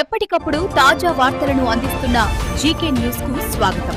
ఎప్పటికప్పుడు తాజా వార్తలను అందిస్తున్న జీకే న్యూస్ కు స్వాగతం.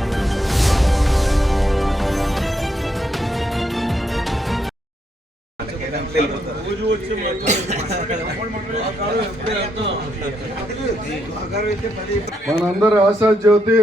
మనందరి ఆశా జ్యోతి,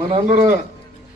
మనందరూ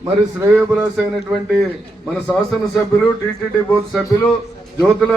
మరి శ్రేయోభిలాషి అయినటువంటి మన శాసనసభ్యులు, టీటీడీ బోర్డు సభ్యులు జ్యోతుల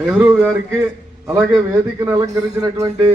నెహ్రూ గారికి, అలాగే వేదికను అలంకరించినటువంటి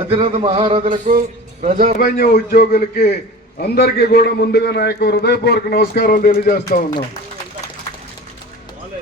అధిరథ మహారథులకు, ప్రజాస్వామ్య ఉద్యోగులకి అందరికీ కూడా ముందుగా నా యొక్క హృదయపూర్వక నమస్కారాలు తెలియజేస్తా ఉన్నాం.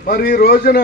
మరి ఈ రోజున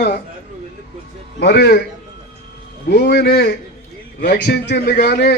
మరి భూమిని రక్షించింది కానీ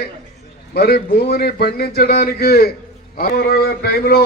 మరి భూమిని పండించడానికి రామారావు గారి టైంలో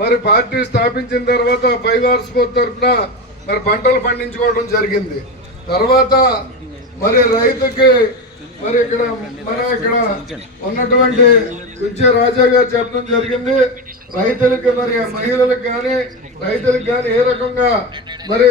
మరి పార్టీ స్థాపించిన తర్వాత 5 అవర్స్ తరఫున మరి పంటలు పండించుకోవడం జరిగింది. తర్వాత మరి రైతుకి మరి ఇక్కడ ఉన్నటువంటి విద్య రాజా గారు చెప్పడం జరిగింది, రైతులకి మరి మహిళలకు కానీ రైతులకు కానీ ఏ రకంగా మరి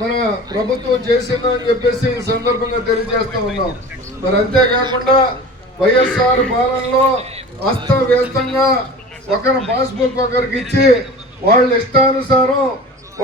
మన ప్రభుత్వం చేసిందని చెప్పేసి ఈ సందర్భంగా తెలియజేస్తా ఉన్నాం. మరి అంతేకాకుండా వైఎస్ఆర్ పాలనలో అస్తవ్యస్తంగా ఒకరి పాస్బుక్ ఒకరికి ఇచ్చి వాళ్ళ ఇష్టానుసారం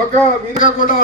ఒక విధిగా కూడా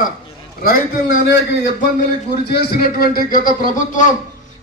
రైతులను అనేక ఇబ్బందులకు గురి చేసినటువంటి గత ప్రభుత్వం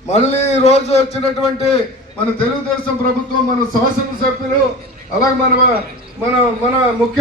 మళ్ళీ ఈ రోజు వచ్చినటువంటి మన తెలుగుదేశం ప్రభుత్వం, మన శాసనసభ్యులు, అలాగే మన ముఖ్య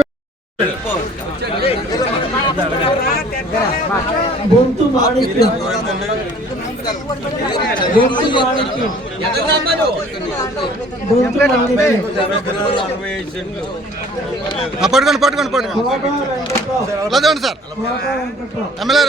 పట్టుకోండి సార్. ఎమ్మెల్యే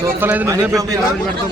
చూస్తలేదు, నువ్వే పెట్టి పెడతాం.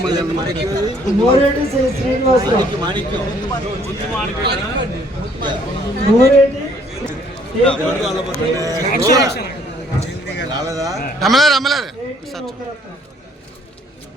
ఎమ్మెల్యే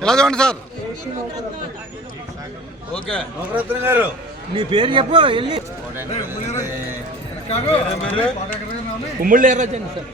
ఎలా చూడండి సార్. ఓకే గారు మీ పేరు చెప్పు. వెళ్ళి ఉమ్మడి ఎర్రజండి సార్.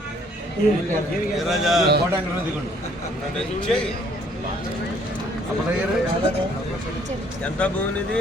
ఎంత భూమిది?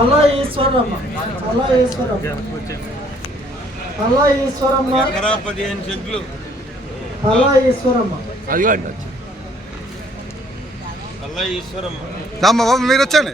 అలా ఈశ్వరమ్మ 15 సెంట్లు. అలా ఈశ్వరమ్మ బాబు మీరు వచ్చండి.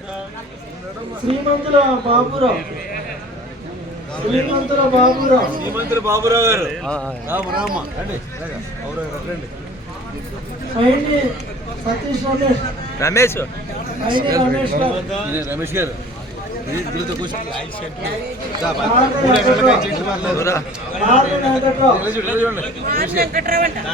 శ్రీమంతుల బాబురావు గారు సతీష్ రమేష్ గారు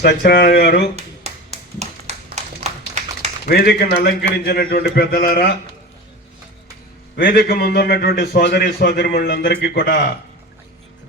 సత్యనారాయణ గారు, వేదికను అలంకరించినటువంటి పెద్దలారా, వేదిక ముందున్నటువంటి సోదరిమణులందరికీ కూడా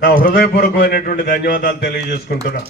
నా హృదయపూర్వకమైనటువంటి ధన్యవాదాలు తెలియజేసుకుంటున్నా.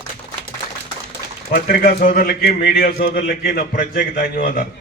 పత్రికా సోదరులకి, మీడియా సోదరులకి నా ప్రత్యేక ధన్యవాదాలు.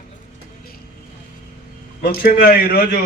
ముఖ్యంగా ఈరోజు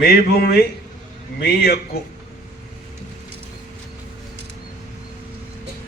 మీ భూమి మీ హక్కు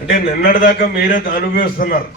అంటే నిన్నటిదాకా మీరే అనుభవిస్తున్నారు.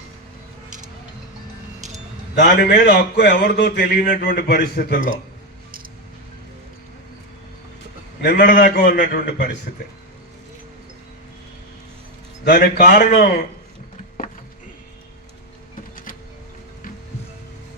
దాని మీద హక్కు ఎవరిదో తెలియనటువంటి పరిస్థితుల్లో నిన్నటిదాకా ఉన్నటువంటి పరిస్థితి. దానికి కారణం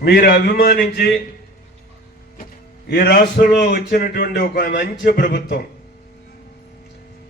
మీరు అభిమానించి ఈ రాష్ట్రంలో వచ్చినటువంటి ఒక మంచి ప్రభుత్వం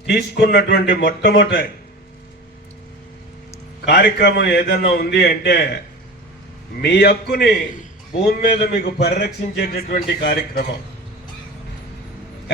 తీసుకున్నటువంటి మొట్టమొదటి కార్యక్రమం ఏదన్నా ఉంది అంటే మీ హక్కుని భూమి మీద మీకు పరిరక్షించేటటువంటి కార్యక్రమం.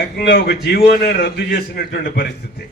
ఏకంగా ఒక జీవోనే రద్దు చేసినటువంటి పరిస్థితి.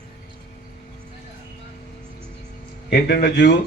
ఏంటన్నా జీవో?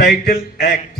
Title act.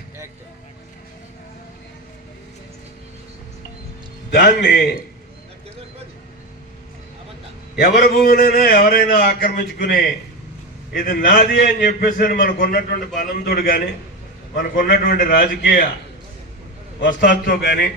దాన్ని ఎవరి భూమినైనా ఎవరైనా ఆక్రమించుకుని ఇది నాది అని చెప్పేసి మనకున్నటువంటి బలంతోడు కానీ మనకున్నటువంటి రాజకీయ వస్తాదుతో కానీ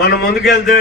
మనం ముందుకెళ్తే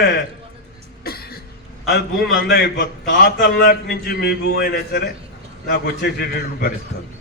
అది భూమి అందా అయిపోతుంది. తాతల నాటి నుంచి మీ భూమి అయినా సరే నాకు వచ్చేటటువంటి పరిస్థితి.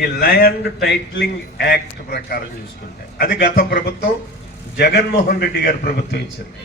ఈ ల్యాండ్ టైటిలింగ్ యాక్ట్ ప్రకారం చూసుకుంటే అది గత ప్రభుత్వం జగన్మోహన్ రెడ్డి గారి ప్రభుత్వం ఇచ్చింది.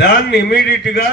దాన్ని ఇమీడియట్ గా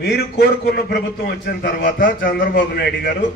మీరు కోరుకున్న ప్రభుత్వం వచ్చిన తర్వాత చంద్రబాబు నాయుడు గారు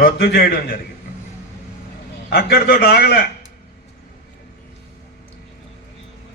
రద్దు చేయడం జరిగింది. అక్కడితో ఆగలే.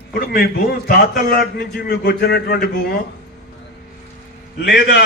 ఇప్పుడు మీ భూమి తాతల నాటి నుంచి మీకు వచ్చినటువంటి భూము లేదా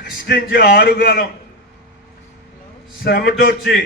కష్టించి ఆరుగాలం శ్రమటోర్చి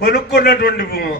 కొనుక్కున్నటువంటి భూము,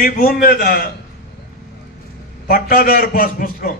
ఈ భూమి మీద పట్టాదారు పాస్ పుస్తకం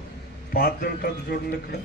పాత ఉంటుంది చూడండి. ఇక్కడ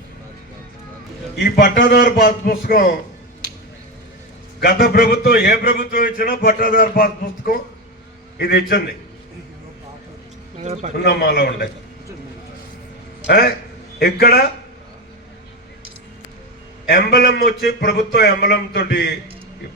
ఈ పట్టాదారు పాస్ పుస్తకం గత ప్రభుత్వం ఏ ప్రభుత్వం ఇచ్చినా పట్టాదారు పాస్ పుస్తకం ఇది ఇచ్చింది. ఉన్నమాలో ఉండే ఇక్కడ ఎంబలం వచ్చి ప్రభుత్వ ఎంబలం తోటి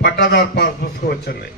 పట్టాదారు పాస్ పుస్తకం వచ్చింది.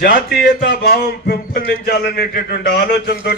జాతీయతా భావం పెంపొందించాలనేటటువంటి ఆలోచనతో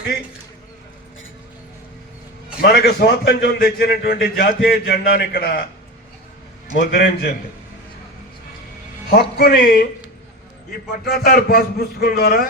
మనకు స్వాతంత్ర్యం తెచ్చినటువంటి జాతీయ జెండాను ఇక్కడ ముద్రించింది. హక్కుని ఈ పట్టాదారు పాస్ పుస్తకం ద్వారా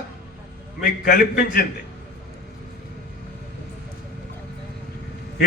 మీకు కల్పించింది.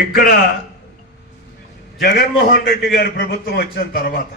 ఇక్కడ జగన్మోహన్ రెడ్డి గారి ప్రభుత్వం వచ్చిన తర్వాత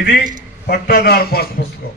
ఇది పట్టాదారు పాస్ పుస్తకం.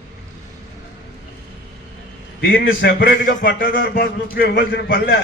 దీన్ని సెపరేట్ గా పట్టాదారు పాస్ పుస్తకం ఇవ్వాల్సిన పనిలే,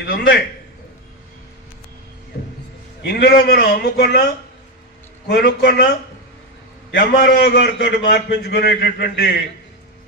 ఇది ఉంది. ఇందులో మనం అమ్ముకున్నా కొనుక్కున్నా ఎంఆర్ఓ గారితో మార్పించుకునేటటువంటి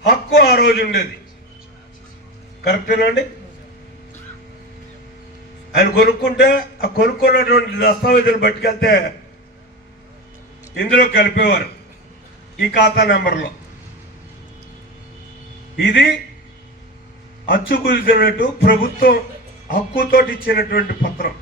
హక్కు ఆ రోజు ఉండేది. కరెక్టేనా అండి? ఆయన కొనుక్కుంటే ఆ కొనుక్కున్నటువంటి దస్తావేజులు పట్టుకెళ్తే ఇందులో కలిపేవారు ఈ ఖాతా నెంబర్లో. ఇది అచ్చు కుదిరినట్టు ప్రభుత్వం హక్కుతో ఇచ్చినటువంటి పత్రం.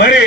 మరి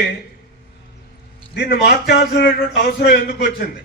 దీన్ని మార్చాల్సినటువంటి అవసరం ఎందుకు వచ్చింది?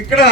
ఇక్కడ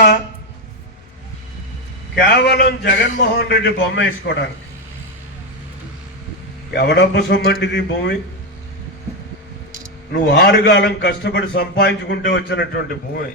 కేవలం జగన్మోహన్ రెడ్డి బొమ్మ వేసుకోవడానికి. ఎవడబ్బ సొమ్మంటిది భూమి? నువ్వు ఆరుగాలం కష్టపడి సంపాదించుకుంటే వచ్చినటువంటి భూమి,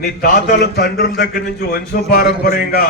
నీ తాతల తండ్రుల దగ్గర నుంచి వంశపారంపర్యంగా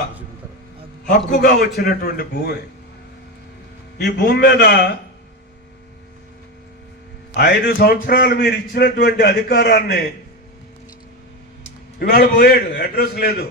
హక్కుగా వచ్చినటువంటి భూమి. ఈ భూమి మీద 5 సంవత్సరాలు మీరు ఇచ్చినటువంటి అధికారాన్ని ఇవాళ పోయాడు, అడ్రస్ లేదు.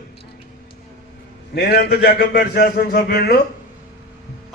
నేనెంత జగ్గంపేట శాసనసభ్యుడు,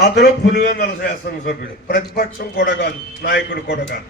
అతను పులివెందుల శాసనసభ్యుడు. ప్రతిపక్షం కూడా కాదు, నాయకుడు కూడా కాదు.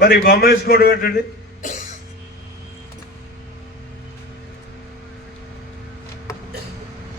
మరి బొమ్మ వేసుకోవడం ఏంటండి?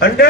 అంటే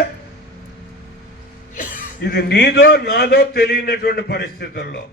ఇది నీదో నాదో తెలియనటువంటి పరిస్థితుల్లో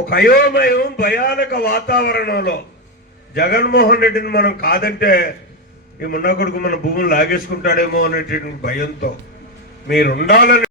ఒక అయోమయం భయానక వాతావరణంలో జగన్మోహన్ రెడ్డిని మనం కాదంటే ఈ మున్నా కొడుకు మన భూములు లాగేసుకుంటాడేమో అనేటువంటి భయంతో మీరుండాలని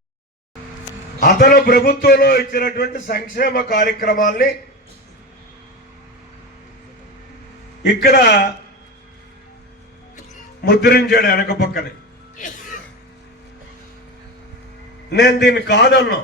అతను ప్రభుత్వంలో ఇచ్చినటువంటి సంక్షేమ కార్యక్రమాల్ని ఇక్కడ ముద్రించాడు వెనక పక్కనే. నేను దీన్ని కాదన్నా,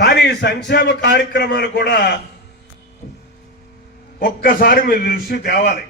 కానీ ఈ సంక్షేమ కార్యక్రమాలు కూడా ఒక్కసారి మీ దృష్టి తేవాలి.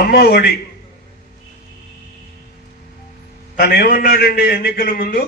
అమ్మ ఒడి తను ఏమన్నాడండి ఎన్నికల ముందు?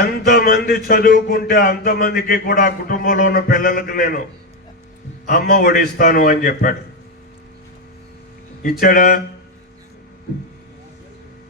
ఎంతమంది చదువుకుంటే అంతమందికి కూడా కుటుంబంలో ఉన్న పిల్లలకు నేను అమ్మ ఒడిస్తాను అని చెప్పాడు. ఇచ్చాడా?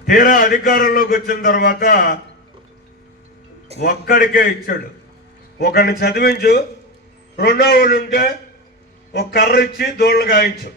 తీరా అధికారంలోకి వచ్చిన తర్వాత ఒక్కడికే ఇచ్చాడు. ఒకరిని చదివించు, రెండో వాడు ఉంటే ఒక కర్ర ఇచ్చి దోళ్ళు గాయించు.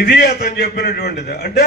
ఇది అతను చెప్పినటువంటిది. అంటే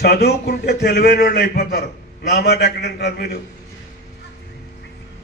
చదువుకుంటే తెలివైన వాళ్ళు అయిపోతారు. నా మాట ఎక్కడ వింటారు మీరు?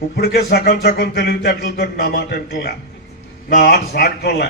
ఇప్పటికే సగం సగం తెలివితేటలతో నా మాట వింటలే, నా ఆట సాగటంలే.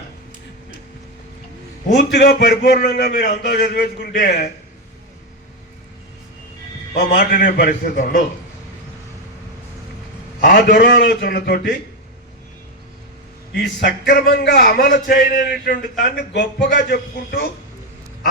పూర్తిగా పరిపూర్ణంగా మీరు అంతా చదివేసుకుంటే మా మాట వినే పరిస్థితి ఉండదు. ఆ దురాలోచనతోటి ఈ సక్రమంగా అమలు చేయలేనటువంటి దాన్ని గొప్పగా చెప్పుకుంటూ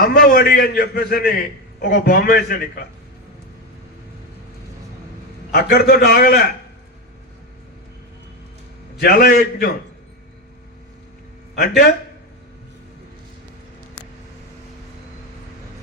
అమ్మ ఒడి అని చెప్పేసి ఒక బొమ్మ వేశాడు. ఇక్కడ అక్కడితో ఆగలే. జలయజ్ఞం అంటే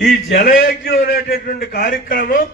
ఈ జలయజ్ఞం అనేటటువంటి కార్యక్రమం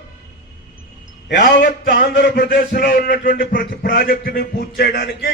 యావత్ ఆంధ్రప్రదేశ్లో ఉన్నటువంటి ప్రతి ప్రాజెక్టుని పూర్తి చేయడానికి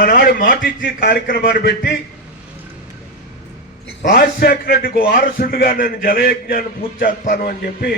ఆనాడు మాటిచ్చి కార్యక్రమాన్ని పెట్టి రాజశేఖర రెడ్డికి వారసుడిగా నేను జలయజ్ఞాన్ని పూర్తి చేస్తాను అని చెప్పి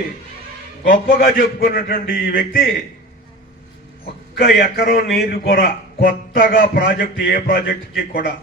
గొప్పగా చెప్పుకున్నటువంటి ఈ వ్యక్తి ఒక్క ఎకరం నీరు కూడా కొత్తగా ప్రాజెక్టు ఏ ప్రాజెక్టుకి కూడా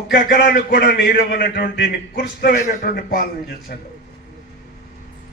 ఒక్క ఎకరానికి కూడా నీరు ఇవ్వనటువంటి నికృష్టమైనటువంటి పాలన చేశాడు.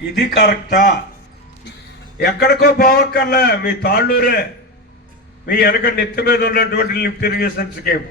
ఇది కరెక్టా? ఎక్కడికో పోవక్కర్లే, మీ తాళ్ళూరే, మీ వెనక నెత్తి మీద ఉన్నటువంటి లిఫ్ట్ ఇరిగేషన్ స్కీమ్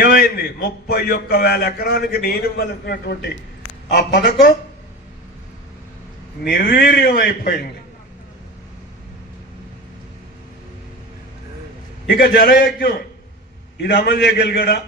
ఏమైంది? 31,000 ఎకరానికి నీరు ఇవ్వాల్సినటువంటి ఆ పథకం నిర్వీర్యం అయిపోయింది. ఇక జలయజ్ఞం ఇది అమలు చేయగలిగాడా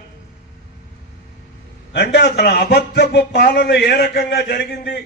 అంటే అతను అబద్ధపు పాలన ఏ రకంగా జరిగింది,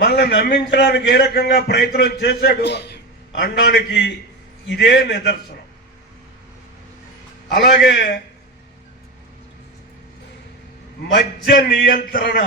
మళ్ళీ నమ్మించడానికి ఏ రకంగా ప్రయత్నం చేశాడు అనడానికి ఇదే నిదర్శనం. అలాగే మద్య నియంత్రణ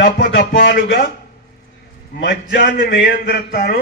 దప్పదప్పాలుగా మద్యాన్ని నియంత్రిస్తాను,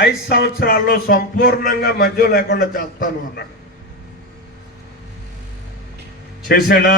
5 సంవత్సరాల్లో సంపూర్ణంగా మద్యం లేకుండా చేస్తాను అన్నాడు. చేశాడా?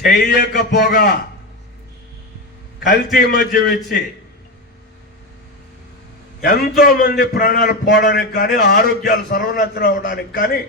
చెయ్యకపోగా కల్తీ మద్యం ఇచ్చి ఎంతో మంది ప్రాణాలు పోవడానికి కానీ ఆరోగ్యాలు సర్వనాశనం అవడానికి కానీ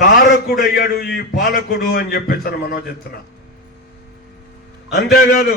కారకుడు అయ్యాడు ఈ పాలకుడు అని చెప్పేసి మనం చెప్తున్నాం. అంతేకాదు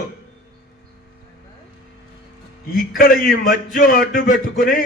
ఇక్కడ ఈ మద్యం అడ్డు పెట్టుకుని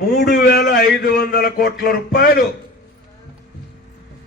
3,500 కోట్ల రూపాయలు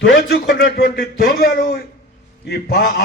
దోచుకున్నటువంటి దొంగలు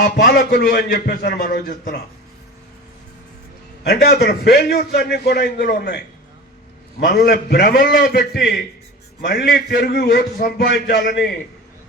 ఆ పాలకులు అని చెప్పేసి మనం చెప్తున్నాం. అంటే అతని ఫెయిల్యూర్స్ అన్ని కూడా ఇందులో ఉన్నాయి. మనల్ని భ్రమల్లో పెట్టి మళ్ళీ తిరిగి ఓటు సంపాదించాలని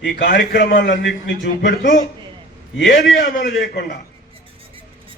ఈ కార్యక్రమాలన్నింటినీ చూపెడుతూ ఏది అమలు చేయకుండా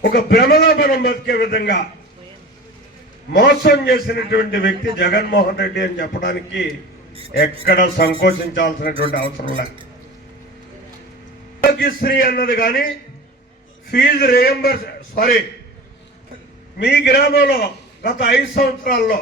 ఒక భ్రమలో మనం బతికే విధంగా మోసం చేసినటువంటి వ్యక్తి జగన్మోహన్ రెడ్డి అని చెప్పడానికి ఎక్కడ సంకోచించాల్సినటువంటి అవసరం లేదు. ఆరోగ్యశ్రీ అన్నది కానీ ఫీజు రియంబర్స్ మీ గ్రామంలో గత 5 సంవత్సరాల్లో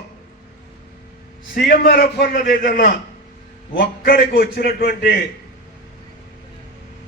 CMRF అన్నది ఏదన్నా ఒక్కడికి వచ్చినటువంటి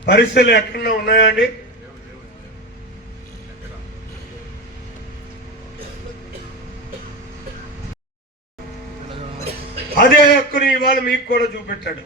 పరిస్థితులు ఎక్కడన్నా ఉన్నాయా అండి? అదే హక్కుని ఇవాళ మీకు కూడా చూపెట్టాడు.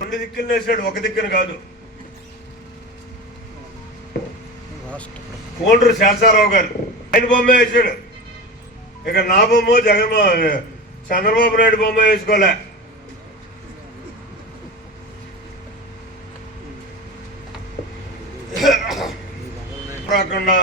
రెండు దిక్కులు వేసాడు, ఒక దిక్కును కాదు. కోండ్రు శేషారావు గారు ఆయన బొమ్మ వేసాడు. ఇక నా బొమ్మ చంద్రబాబు నాయుడు బొమ్మ వేసుకోలే. రాకుండా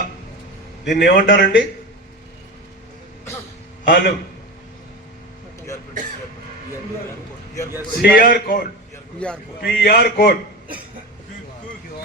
దీన్ని ఏమంటారండి? వాళ్ళు CR code, PR code,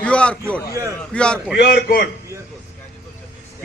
QR code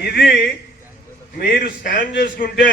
ఇది మీరు స్కాన్ చేసుకుంటే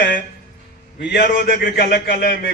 విఆర్ఓ దగ్గరికి వెళ్ళక్కలే మీ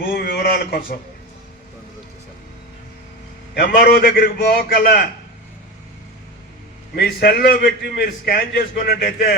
భూమి వివరాల కోసం, ఎంఆర్ఓ దగ్గరికి పోవక్కల్లా మీ సెల్లో పెట్టి మీరు స్కాన్ చేసుకున్నట్టయితే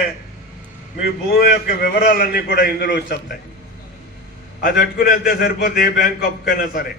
మీ భూమి యొక్క వివరాలన్నీ కూడా ఇందులో వచ్చేస్తాయి. అది పెట్టుకుని వెళ్తే సరిపోతే ఏ బ్యాంక్ అప్పుకైనా సరే.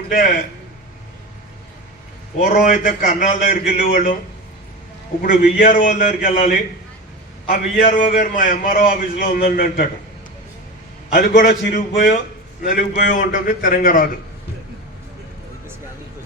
ఉంటే పూర్వం అయితే కర్ణాల దగ్గరికి వెళ్ళేవాళ్ళం, ఇప్పుడు విఆర్ఓ దగ్గరికి వెళ్ళాలి, ఆ విఆర్ఓ గారు మా ఎంఆర్ఓ ఆఫీస్లో ఉందండి అంటాడు. అది కూడా చిరిగిపోయో నలిగిపోయో ఉంటుంది, తిరంగా రాదు.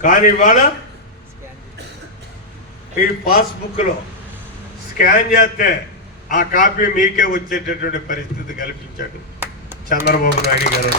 కానీ ఇవాళ ఈ పాస్బుక్లో స్కాన్ చేస్తే ఆ కాపీ మీకే వచ్చేటటువంటి పరిస్థితి కల్పించాడు చంద్రబాబు నాయుడు గారు.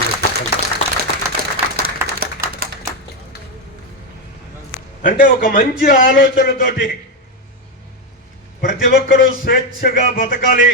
అంటే ఒక మంచి ఆలోచనతోటి ప్రతి ఒక్కరూ స్వేచ్ఛగా బతకాలి,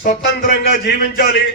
స్వతంత్రంగా జీవించాలి,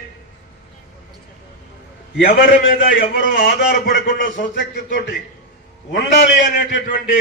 ఎవరి మీద ఎవరు ఆధారపడకుండా స్వశక్తితోటి ఉండాలి అనేటటువంటి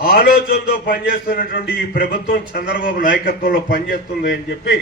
ఆలోచనతో పనిచేస్తున్నటువంటి ఈ ప్రభుత్వం చంద్రబాబు నాయకత్వంలో పనిచేస్తుంది అని చెప్పి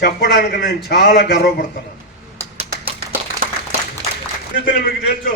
చెప్పడానికి నేను చాలా గర్వపడుతున్నాను. మీకు తెలుసు,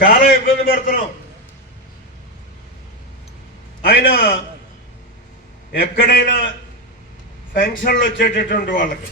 చాలా ఇబ్బంది పడుతున్నాం. ఆయన ఎక్కడైనా ఫంక్షన్లు వచ్చేటటువంటి వాళ్ళకి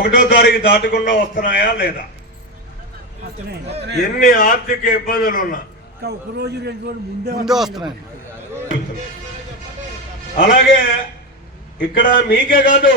1వ తారీఖు దాటకుండా వస్తున్నాయా లేదా, ఎన్ని ఆర్థిక ఇబ్బందులు ఉన్నా అలాగే ఇక్కడ మీకే కాదు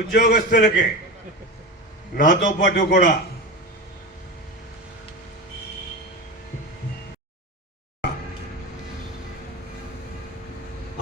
ఉద్యోగస్తులకి, నాతో పాటు కూడా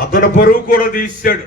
అతను పరువు కూడా తీసాడు.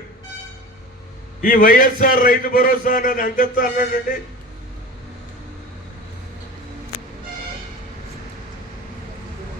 ఈ వైఎస్ఆర్ రైతు భరోసా అనేది ఎంత అన్నాడండి,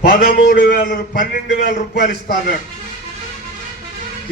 12,000 రూపాయలు ఇస్తాడు.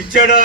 ఇచ్చాడా?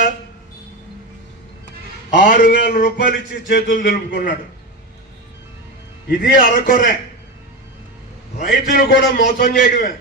6,000 రూపాయలు ఇచ్చి చేతులు దులుపుకున్నాడు. ఇది అరకొరే, రైతులు కూడా మోసం చేయడమే.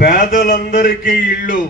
పేదలందరికీ ఇళ్ళు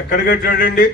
ఎక్కడ కట్టాడండి?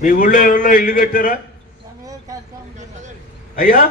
మీ ఊళ్ళో ఏమన్నా ఇల్లు కట్టారా అయ్యా?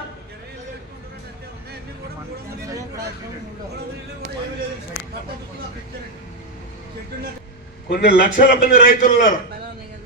కొన్ని లక్షల మంది రైతులు ఉన్నారు.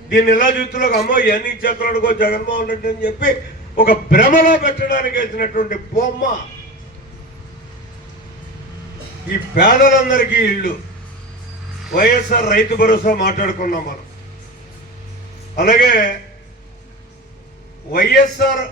దీన్ని ఎలా చూస్తున్నారు, అమ్మో ఇవన్నీ చేతులనుకో జగన్మోహన్ రెడ్డి అని చెప్పి ఒక భ్రమలో పెట్టడానికి వేసినటువంటి బొమ్మ ఈ పేదలందరికీ ఇళ్ళు. వైఎస్ఆర్ రైతు భరోసా మాట్లాడుకున్నాం మనం. అలాగే వైఎస్ఆర్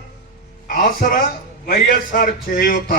ఆసరా, వైఎస్ఆర్ చేయూత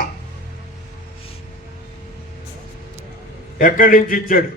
ఎక్కడి నుంచి ఇచ్చాడు,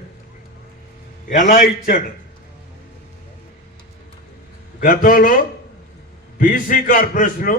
ఎలా ఇచ్చాడు? గతంలో బీసీ కార్పొరేషన్,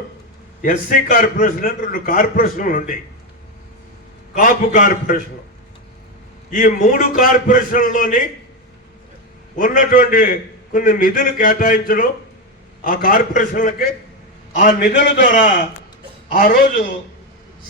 ఎస్సీ కార్పొరేషన్ అని 2 కార్పొరేషన్లు ఉండేవి. కాపు కార్పొరేషన్, ఈ 3 కార్పొరేషన్లోని ఉన్నటువంటి కొన్ని నిధులు కేటాయించడం ఆ కార్పొరేషన్లకి, ఆ నిధుల ద్వారా ఆ రోజు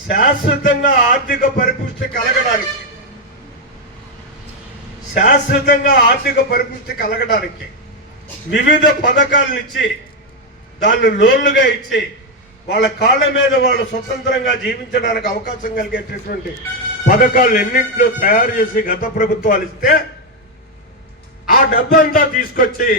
శాశ్వతంగా ఆర్థిక పరిపుష్టి కలగడానికి వివిధ పథకాలను ఇచ్చి, దాన్ని లోన్లుగా ఇచ్చి, వాళ్ళ కాళ్ళ మీద వాళ్ళు స్వతంత్రంగా జీవించడానికి అవకాశం కలిగేటటువంటి పథకాలు ఎన్నింటిలో తయారు చేసి గత ప్రభుత్వాలు ఇస్తే, ఆ డబ్బంతా తీసుకొచ్చి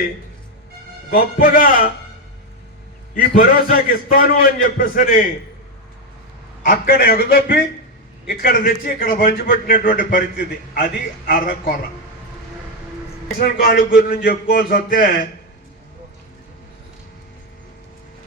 గొప్పగా ఈ భరోసాకి ఇస్తాను అని చెప్పేసి అక్కడ ఎగదొప్పి ఇక్కడ తెచ్చి ఇక్కడ పంచిపెట్టినటువంటి పరిస్థితి. అది అరకొర. రేషన్ కార్డు గురించి చెప్పుకోవాల్సి వస్తే,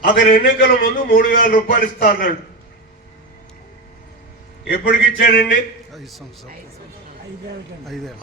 అతను ఎన్నికల ముందు 3,000 రూపాయలు ఇస్తా అన్నాడు. ఎప్పటికి ఇచ్చాడండి?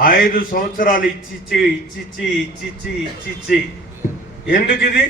5 సంవత్సరాలు ఇచ్చి ఎందుకు ఇది?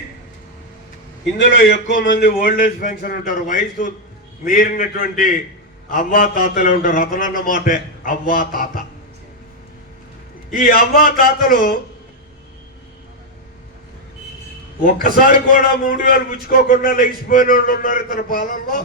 ఇందులో ఎక్కువ మంది ఓల్డ్ ఏజ్ పెన్షన్ ఉంటారు, వయసు మీరినటువంటి అవ్వా తాతలు ఉంటారు. అతనన్న మాటే అవ్వా తాత. ఈ అవ్వా తాతలు ఒక్కసారి కూడా 3,000 పుచ్చుకోకుండా లెగిసిపోయిన వాళ్ళు ఉన్నారు ఇతని పాలనలో.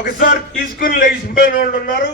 ఒకసారి తీసుకుని లెగిసిపోయిన వాళ్ళు ఉన్నారు.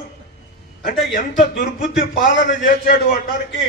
అంటే ఎంత దుర్బుద్ధి పాలన చేశాడు అనడానికి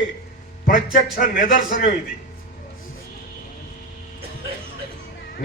ప్రత్యక్ష నిదర్శనం ఇది.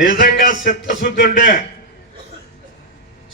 నిజంగా చిత్తశుద్ధి ఉంటే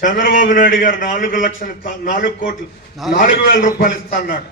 చంద్రబాబు నాయుడు గారు 4,000,000 రూపాయలు ఇస్తా అన్నాడు.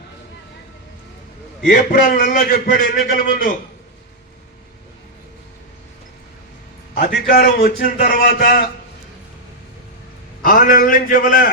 ఏప్రిల్ నెలలో చెప్పాడు ఎన్నికల ముందు. అధికారం వచ్చిన తర్వాత ఆ నెల నుంచి ఇవ్వలే.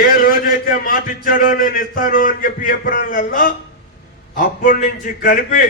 ఏ రోజైతే మాట ఇచ్చాడో నేను ఇస్తాను అని చెప్పి ఏప్రిల్ నెలలో అప్పటి నుంచి కలిపి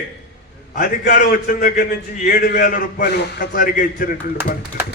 అధికారం వచ్చిన దగ్గర నుంచి 7,000 రూపాయలు ఒక్కసారిగా ఇచ్చినటువంటి పరిస్థితి.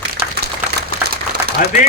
అది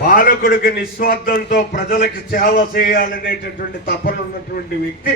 పాలకుడికి నిస్వార్థంతో ప్రజలకు సేవ చేయాలనేటటువంటి తపన ఉన్నటువంటి వ్యక్తి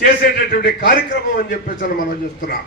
చేసేటటువంటి కార్యక్రమం అని చెప్పేసి మనం చూస్తున్నాం.